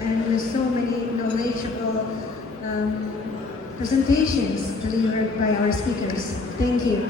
and with so many knowledgeable presentations delivered by our speakers. Thank you.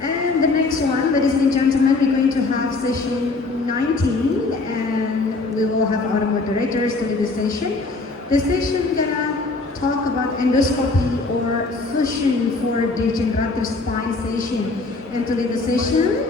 And the next one, ladies and gentlemen, we're going to have session 19, and we will have our moderators to lead the session. The session gonna talk about endoscopy or fusion for degenerative spine session. And to lead the session,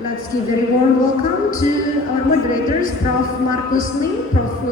let's give a very warm welcome to our moderators, Prof. Markus Lim, Prof.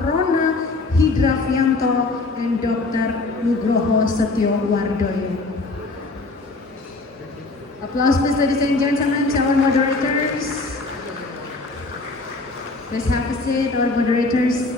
Rona Hidravianto, and Dr. Nugroho Setiowardoyo. Applause please, ladies and gentlemen, to our moderators. Please have a seat, our moderators.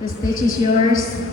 The stage is yours.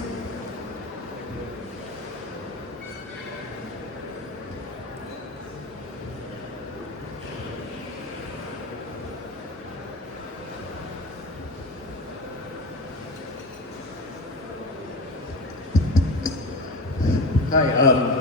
Hi,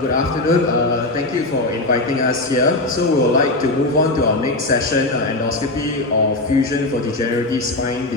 good afternoon. Thank you for inviting us here. So we would like to move on to our next session, endoscopy or fusion for degenerative spine.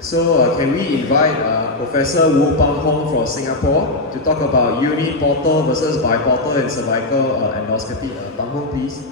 So can we invite Professor Wu Pang Hong from Singapore to talk about uniportal versus biportal and cervical endoscopy. Pang Hong, please.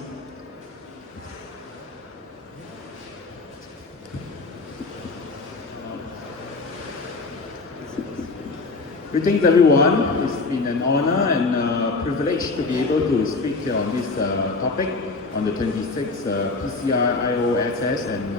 Greetings everyone. It's been an honor and privilege to be able to speak on this topic on the 26th PCI IOSS and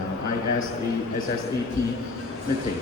ISASS-AP meeting.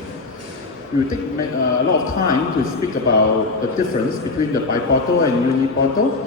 We will take a lot of time to speak about the difference between the biportal and uniportal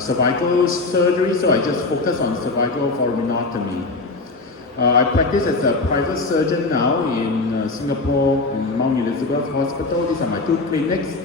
cervical surgery, so I just focus on cervical foraminotomy. I practice as a private surgeon now in Singapore, in Mount Elizabeth Hospital. These are my two clinics.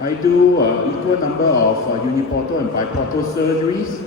I do equal number of uniportal and biportal surgeries.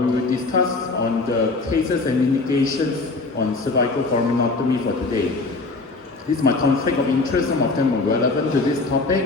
We will discuss on the cases and indications on cervical foraminotomy for today. This is my conflict of interest. Some of them are relevant to this topic.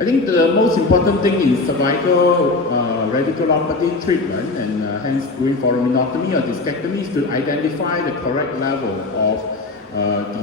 I think the most important thing in cervical radiculopathy treatment and hence doing foraminotomy or discectomy is to identify the correct level of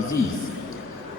disease.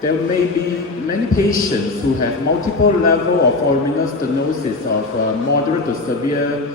There may be many patients who have multiple levels of foraminal stenosis of moderate to severe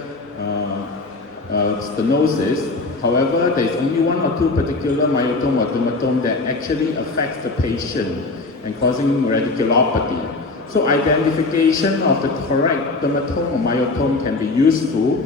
stenosis. However, there is only one or two particular myotome or dermatome that actually affects the patient and causing radiculopathy. So identification of the correct dermatome or myotome can be useful,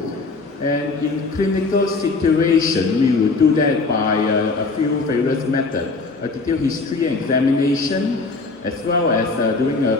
and in clinical situation we will do that by a few various methods: a detailed history and examination, as well as doing a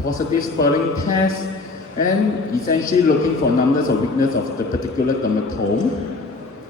positive spelling test, and essentially looking for numbers of weakness of the particular dermatome.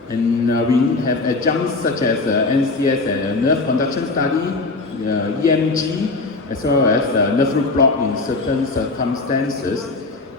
And we have adjuncts such as NCS and nerve conduction study, EMG, as well as nerve root block in certain circumstances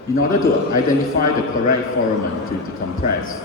in order to identify the correct foramen to decompress.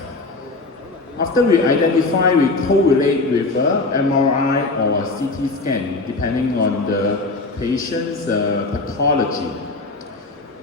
After we identify, we correlate with MRI or CT scan depending on the patient's pathology.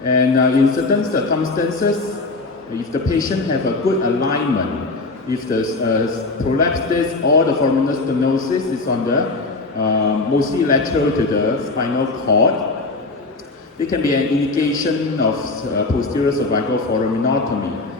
And in certain circumstances, if the patient have a good alignment, if the prolapse disc or the foraminal stenosis is on the mostly lateral to the spinal cord, it can be an indication of posterior cervical foraminotomy.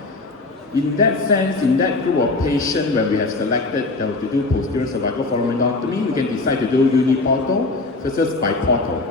In that sense, in that group of patients where we have selected to do posterior cervical foraminotomy, we can decide to do uniportal versus biportal.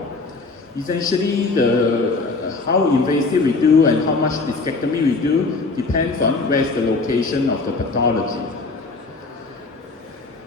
Essentially, how invasive we do and how much discectomy we do depends on where's the location of the pathology.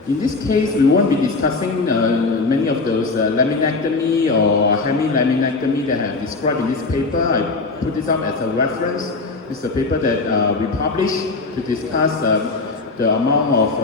In this case, we won't be discussing many of those laminectomy or hemilaminectomy that I have described in this paper. I put this up as a reference. It's a paper that we published to discuss the amount of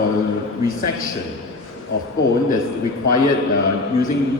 resection of bone that's required using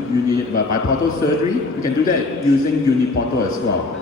biportal surgery. We can do that using uniportal as well.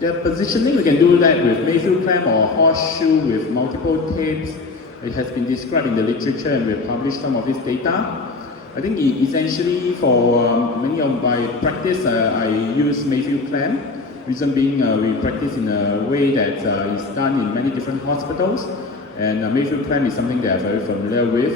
The positioning, we can do that with Mayfield clamp or horseshoe with multiple tapes. It has been described in the literature and we have published some of this data. I think essentially for many of my practice, I use Mayfield clamp. Reason being, we practice in a way that is done in many different hospitals. And Mayfield clamp is something they are very familiar with.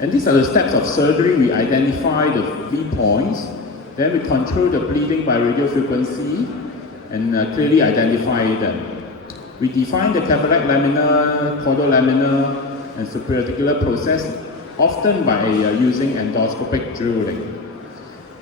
And these are the steps of surgery. We identify the V points, then we control the bleeding by radio frequency and clearly identify them. We define the cataract laminar, caudal laminar, and supraarticular process, often by using endoscopic drilling.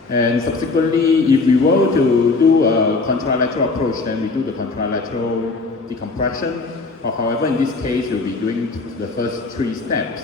And subsequently, if we were to do a contralateral approach, then we do the contralateral decompression. Or however, in this case, we'll be doing the first 3 steps.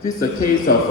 This is a case of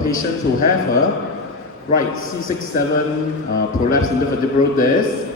patients who have a right C6-7 prolapse intervertebral disc.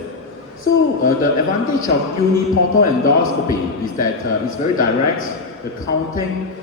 So the advantage of uniportal endoscopy is that it's very direct. The counting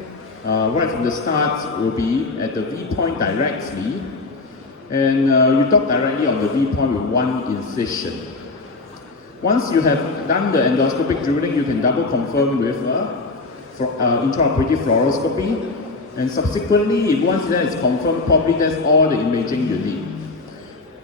right from the start will be at the V point directly, and you dock directly on the V point with 1 incision. Once you have done the endoscopic drilling, you can double confirm with intraoperative fluoroscopy, and subsequently, if once that is confirmed, probably that's all the imaging you need.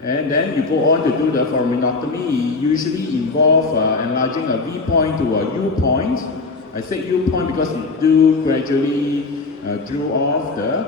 And then you go on to do the foraminotomy. It usually involve enlarging a V point to a U point. I say U point because you do gradually drill off the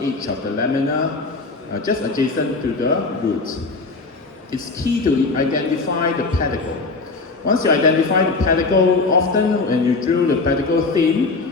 edge of the lamina, just adjacent to the root. It's key to identify the pedicle. Once you identify the pedicle, often when you drill the pedicle thin,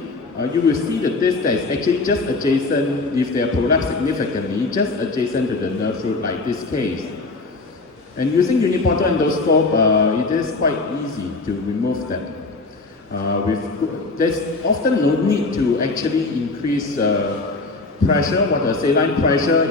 you will see the disc that is actually just adjacent, if they are prolapsed significantly, just adjacent to the nerve root like this case. And using uniportal endoscope, it is quite easy to remove them. There's often no need to actually increase pressure, what the saline pressure,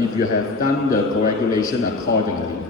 if you have done the coagulation accordingly.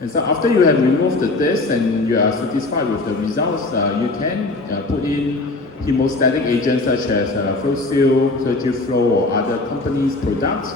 And so after you have removed the disc and you are satisfied with the results, you can put in hemostatic agents such as FlowSeal, Surgiflow, or other companies' products.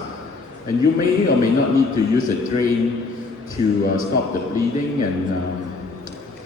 And you may or may not need to use a drain to stop the bleeding and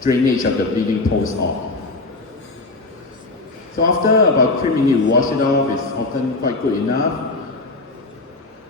drainage of the bleeding post-op. So after about 3 minutes, you wash it off. It's often quite good enough.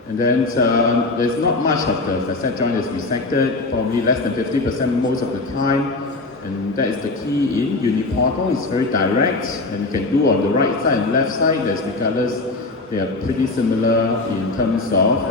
And then there's not much of the facet joint that's resected, probably less than 50% most of the time. And that is the key in uniportal. It's very direct, and you can do on the right side and left side. That's because they are pretty similar in terms of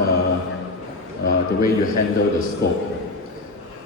the way you handle the scope.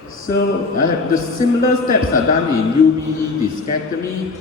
So the similar steps are done in UBE discectomy.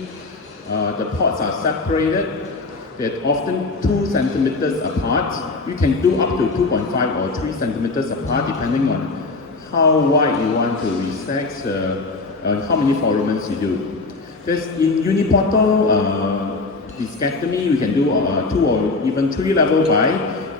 The ports are separated. They're often 2 centimeters apart. You can do up to 2.5 or 3 centimeters apart, depending on how wide you want to resect, how many foramens you do. There's in uniportal discectomy, we can do 2 or even 3 level by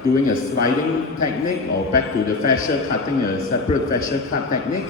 doing a sliding technique, or back to the fascia cutting, a separate fascia cut technique.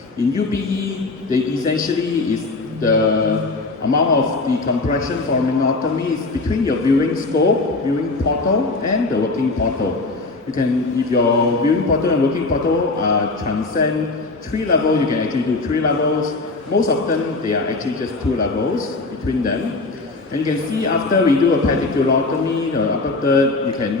In UBE, they essentially is the amount of decompression foraminotomy is between your viewing scope, viewing portal, and the working portal. You can, if your viewing portal and working portal transcend 3 levels, you can actually do 3 levels. Most of them, they are actually just 2 levels between them. And you can see after we do a pediculotomy, the upper third, you can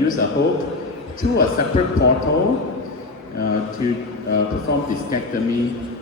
use a hook through a separate portal to perform discectomy.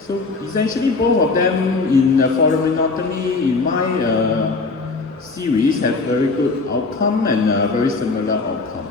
So essentially both of them in foraminotomy in my series have very good outcome and very similar outcome.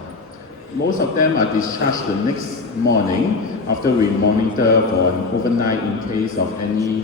Most of them are discharged the next morning after we monitor for an overnight in case of any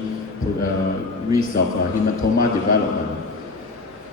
risk of hematoma development.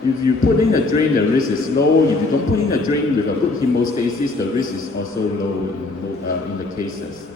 If you put in a drain, the risk is low. If you don't put in a drain with a good hemostasis, the risk is also low in the cases.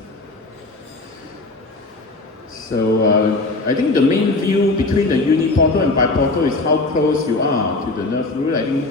So I think the main view between the uniportal and biportal is how close you are to the nerve root. I think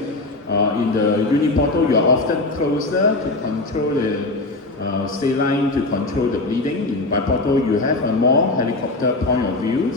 in the uniportal you are often closer to control the saline, to control the bleeding. In biportal you have a more helicopter point of view.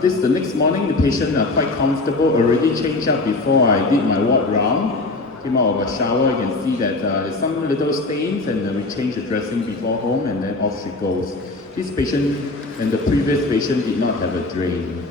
This is the next morning. The patient are quite comfortable, already changed up before I did my ward round. Came out of a shower, you can see that there's some little stains, and we changed the dressing before home, and then off she goes. This patient and the previous patient did not have a drain.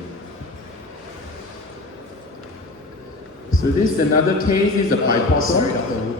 So this is another case. This is a biportal. Sorry, Dr.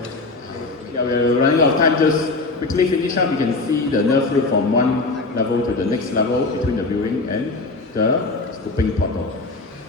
Yeah, we're running out of time. Just quickly finish up. You can see the nerve root from one level to the next level between the viewing and the scoping portal.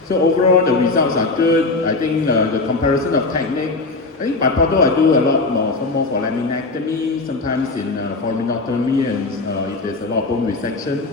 So overall, the results are good. I think the comparison of technique, I think by portal I do a lot more for laminectomy, sometimes in foraminotomy, and if there's a lot of bone resection.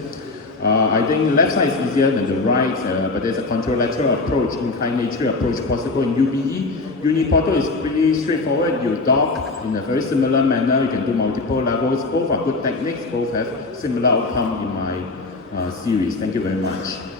I think the left side is easier than the right, but there's a contralateral approach, inclinatory approach possible in UBE. Uniportal is pretty straightforward. You dock in a very similar manner. You can do multiple levels. Both are good techniques. Both have similar outcome in my series. Thank you very much.